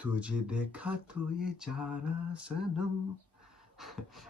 तुझे देखा तो ये जाना सनम.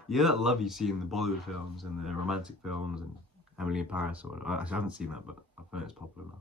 You know that love you see in the Bollywood films and the romantic films and Emily in Paris or whatever. Actually, I haven't seen that, but I know it's popular now.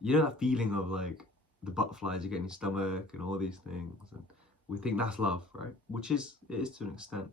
You know that feeling of like the butterflies you get in your stomach and all these things, and we think that's love, right? Which is it is to an extent,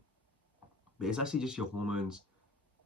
but it's actually just your hormones.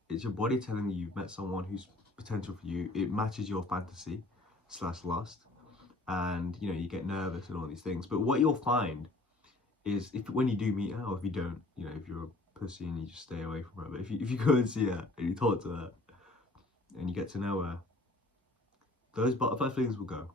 It's your body telling you you've met someone who's potential for you. It matches your fantasy slash lust, and you know you get nervous and all these things. But what you'll find is if when you do meet her, or if you don't, you know, if you're a pussy and you just stay away from her. But if you go and see her and you talk to her and you get to know her, those butterfly feelings will go.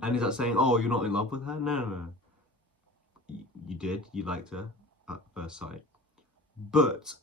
And is that saying, oh, you're not in love with her? No, no, no. You did. You liked her at first sight, but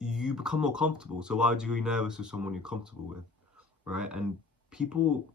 you become more comfortable. So why would you be nervous with someone you're comfortable with, right? And people,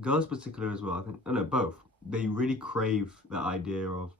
girls particular as well. I think, no, both. They really crave that idea of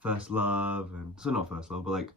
first love, and so not first love, but like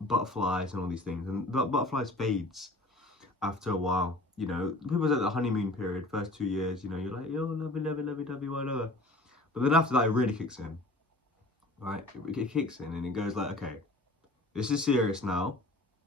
butterflies and all these things. And butterflies fades after a while. You know, people's at the honeymoon period, first 2 years. You know, you're like, yo, lovey, whatever. But then after that, it really kicks in, right? It kicks in and it goes like, okay, this is serious now.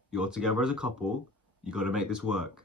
You're together as a couple. You got to make this work.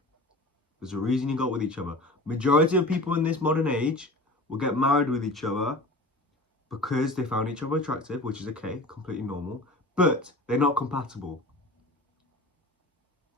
There's a reason you got with each other. Majority of people in this modern age will get married with each other because they found each other attractive, which is okay, completely normal, but they're not compatible.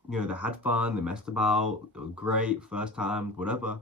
You know, they had fun, they messed about, it was great, first time, whatever.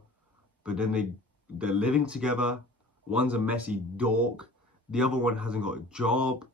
But then they're living together. One's a messy dork. The other one hasn't got a job.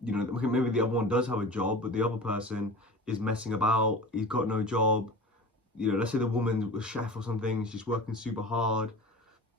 You know, maybe the other one does have a job, but the other person is messing about. He's got no job. You know, let's say the woman's a chef or something. She's working super hard,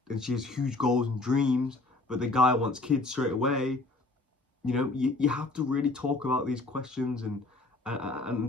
and she has huge goals and dreams. But the guy wants kids straight away. You know, you have to really talk about these questions and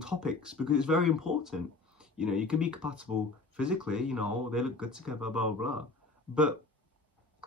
topics because it's very important. You know, you can be compatible physically, you know, they look good together, blah, blah, blah. But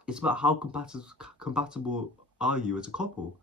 it's about how compatible are you as a couple?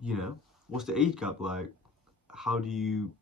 You know, what's the age gap like? How do you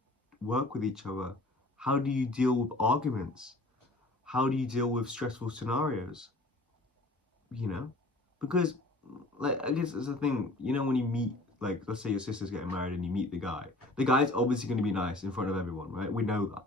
work with each other? How do you deal with arguments? How do you deal with stressful scenarios? You know, because like I guess it's a thing. You know, when you meet, like let's say your sister's getting married and you meet the guy's obviously going to be nice in front of everyone, right? We know that,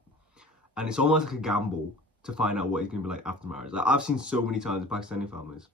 and it's almost like a gamble to find out what he's going to be like after marriage. Like I've seen so many times in Pakistani families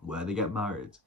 where they get married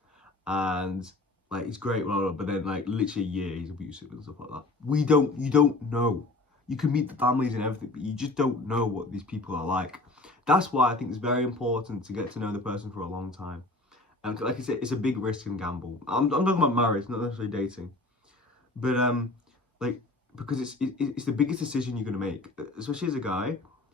and like it's great, blah, blah, but then like literally a year he's abusive and stuff like that. You don't know. You can meet the families and everything, but you just don't know what these people are like. That's why I think it's very important to get to know the person for a long time. And like I said, it's a big risk and gamble. I'm talking about marriage, not necessarily dating, but like because it's the biggest decision you're gonna make, especially as a guy.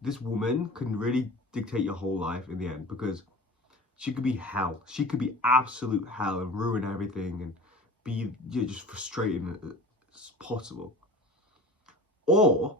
This woman can really dictate your whole life in the end because she could be hell. She could be absolute hell and ruin everything and be just frustrating as possible. Or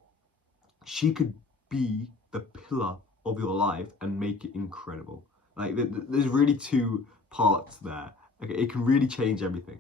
she could be the pillar of your life and make it incredible. Like there's really two parts there. Okay, it can really change everything.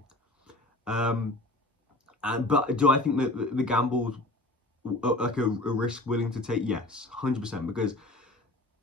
Um, but do I think that the gamble's like a risk willing to take? Yes, 100%. Because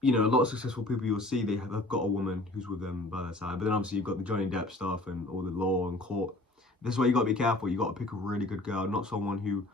you know a lot of successful people you'll see have got a woman who's with them by their side. But then obviously you've got the Johnny Depp stuff and all the law and court. This is why you got to be careful. You got to pick a really good girl, not someone who,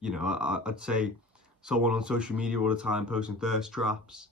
you know, I'd say someone on social media all the time posting thirst traps.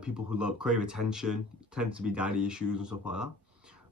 People who crave attention tend to be daddy issues and stuff like that.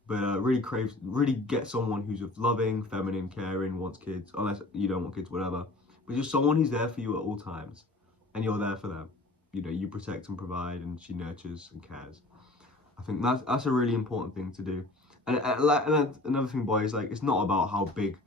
But really get someone who's loving, feminine, caring, wants kids. Unless you don't want kids, whatever. But just someone who's there for you at all times, and you're there for them. You know, you protect and provide, and she nurtures and cares. I think that's a really important thing to do. And another thing, boys, like it's not about how big,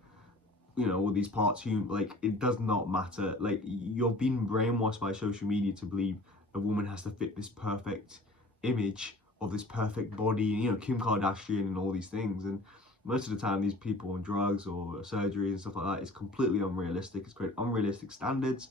you know, all these parts you like. It does not matter. Like you're being brainwashed by social media to believe a woman has to fit this perfect image of this perfect body. You know, Kim Kardashian and all these things. And most of the time, these people on drugs or surgery and stuff like that is completely unrealistic. It's creating unrealistic standards.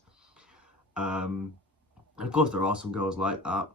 And of course, there are some girls like that,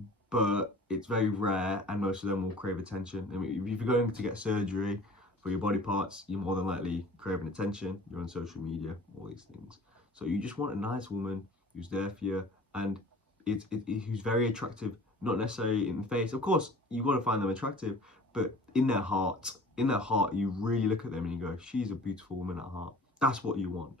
but it's very rare, and most of them will crave attention. I mean, if you're going to get surgery for your body parts, you're more than likely craving attention. You're on social media, all these things. So you just want a nice woman who's there for you, and who's very attractive not necessarily in the face. Of course, you've got to find them attractive, but in their heart, you really look at them and you go, she's a beautiful woman at heart. That's what you want.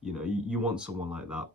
You know, you want someone like that.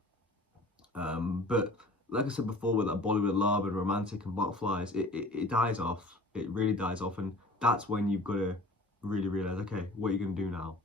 But like I said before, with that Bollywood love and romantic and butterflies, it dies off. It really dies off, and that's when you've got to really realize, okay, what are you gonna do now?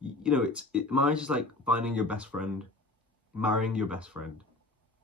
You know, marriage is like finding your best friend, marrying your best friend,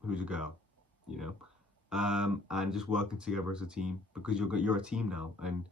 who's a girl, you know, and just working together as a team, because you're a team now, and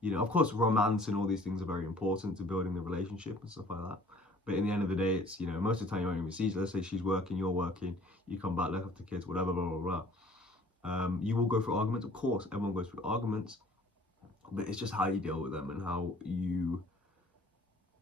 you know, of course, romance and all these things are very important to building the relationship and stuff like that. But in the end of the day, it's, you know, most of the time you won't even see. Let's say she's working, you're working, you come back, look after kids, whatever, blah blah blah. You will go through arguments, of course. Everyone goes through arguments, but it's just how you deal with them and how you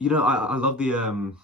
know. I love the I don't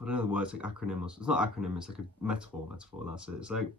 know the word. It's like acronym. It's not acronym. It's like a metaphor. Metaphor. That's it. It's like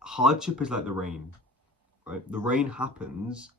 hardship is like the rain, right? The rain happens.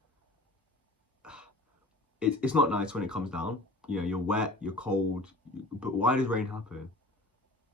It's not nice when it comes down. You know, you're wet, you're cold. But why does rain happen?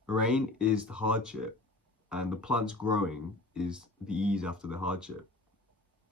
Rain is the hardship, and the plants growing is the ease after the hardship.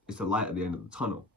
It's the light at the end of the tunnel.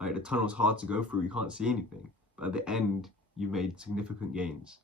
Right? The tunnel's hard to go through. You can't see anything, but at the end, you've made significant gains.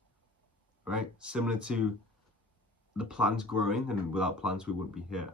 Right? Similar to the plants growing, and without plants, we wouldn't be here.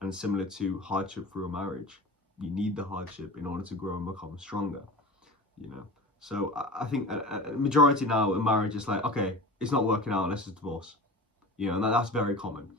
And similar to hardship through a marriage, you need the hardship in order to grow and become stronger. You know. So I think a majority now in marriage is like, okay, it's not working out unless it's divorce. You know, and that's very common.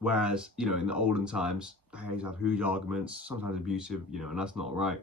Whereas, you know, in the olden times, they have huge arguments, sometimes abusive, you know, and that's not right.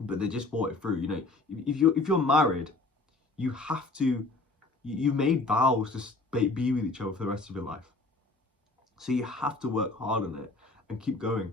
But they just fought it through. You know, if you're married, you have to, you've made vows to be with each other for the rest of your life. So you have to work hard on it and keep going.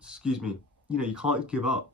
Excuse me. You know, you can't give up.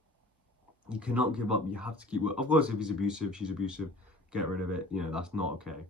You cannot give up. You have to keep working. Of course, if he's abusive, she's abusive, get rid of it. You know, that's not okay.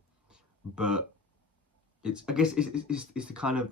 But I guess it's the kind of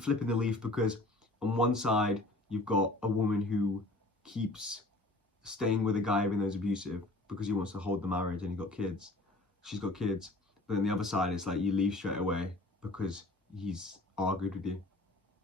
flipping the leaf, because on one side you've got a woman who keeps staying with a guy even though he's abusive because he wants to hold the marriage and she's got kids. But then the other side is like, you leave straight away because he's argued with you.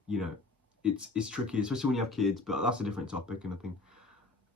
You know, it's tricky, especially when you have kids, but that's a different topic. And I think,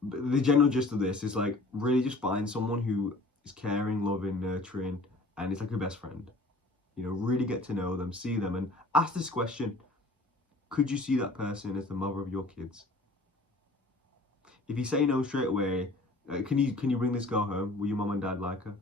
but the general gist of this is like, really just find someone who is caring, loving, nurturing, and is like your best friend. You know, really get to know them, see them, and ask this question: could you see that person as the mother of your kids? If you say no straight away, can you bring this girl home? Will your mum and dad like her?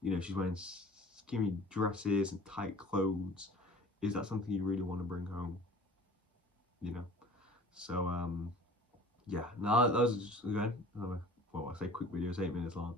You know, she's wearing skinny dresses and tight clothes. Is that something you really want to bring home? You know, so yeah. No, that was just, again, well, I say quick video, it's 8 minutes long,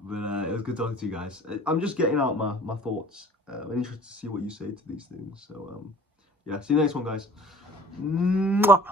but it was good talking to you guys. I'm just getting out my thoughts. I'm interested to see what you say to these things. So yeah, see you next one, guys. Mwah!